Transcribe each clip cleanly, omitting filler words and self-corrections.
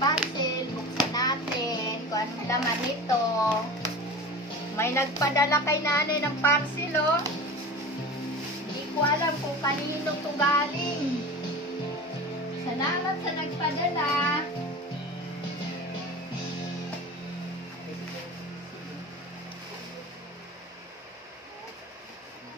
parcel. Buksan natin kung anong laman nito. May nagpadala kay nanay ng parcel, oh. Hindi ko alam kung kanino to galing. Salamat sa nagpadala.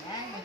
Ayan.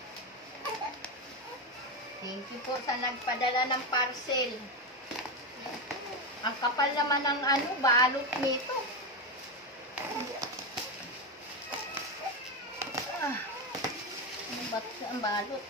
Thank you po sa nagpadala ng parcel. Ang kapal naman ng balot nito. Ano ba ang balot?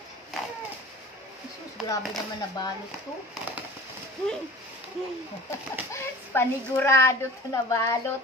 Jesus, grabe naman na balot to. Panigurado to na balot.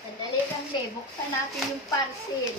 Sandali lang, buksan natin yung parcel.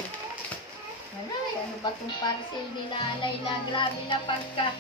Ano ba itong parcel ni nanay na grabe na pagka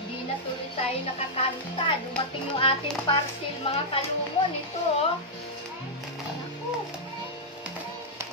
hindi na tuloy tayo nakakanta. Dumating yung ating parcel, mga kalumon. Ito, oh.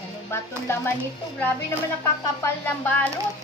Ano ba itong laman ito? Grabe naman nakakapal ng balot.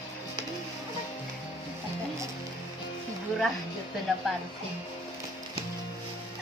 Sigurado ito na parcel.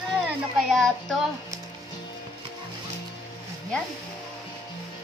Ano kaya ito? Ayan.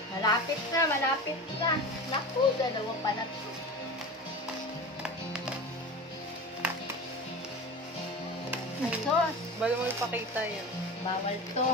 Malapit na, malapit na. Naku, dalawa pala ito. Ito. Bala mo ipakita yan. Bawal to.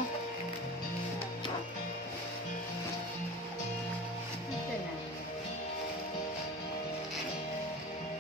Ito na.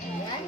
Ayan.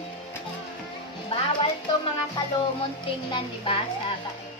Bawal to mga kalumon tingnan, di ba?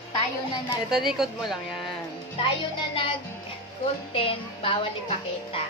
Tayo na Ito, likod mo lang yan. Tayo na nag-content, bawal ipakita.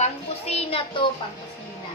Pangkusina to, pangkusina.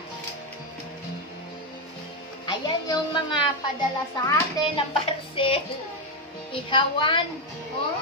Ayan yung mga padala sa atin ng parcel. Ihawan. Oh.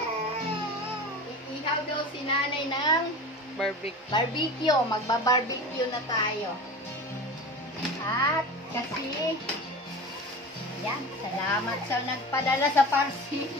Ihaw daw si nanay ng barbecue. Magba-barbecue na tayo. At kasi, ayan, salamat sa nagpadala sa parcel.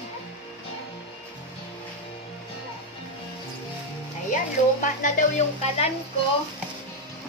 Ayan, luma na daw yung kalan ko.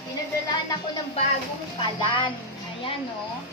Pinadalaan ako ng bagong kalan. Ayan, oh.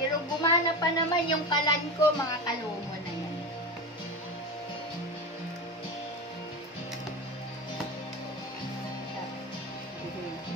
Pero gumana pa naman yung kalan ko, mga kalumo na yan.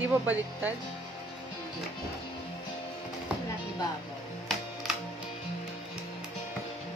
Di ba baliktad? Wala ibabaw.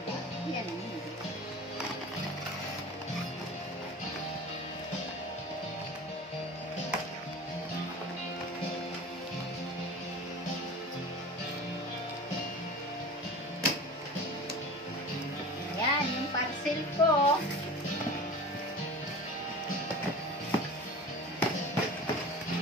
Yan, yan. Yan, yung parcel ko.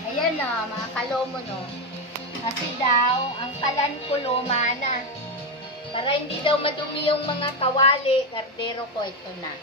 Ayan na, mga kalomo, no. Kasi daw, ang kalan ko luma na. Para hindi daw madumi yung mga kawali, kardero ko, ito na.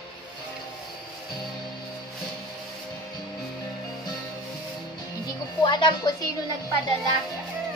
Hindi ko po alam kung sino nagpadala.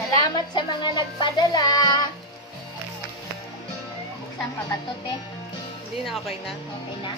Salamat sa mga nagpadala. Buksan pa ba ito, te? Hindi na, okay na. Okay na?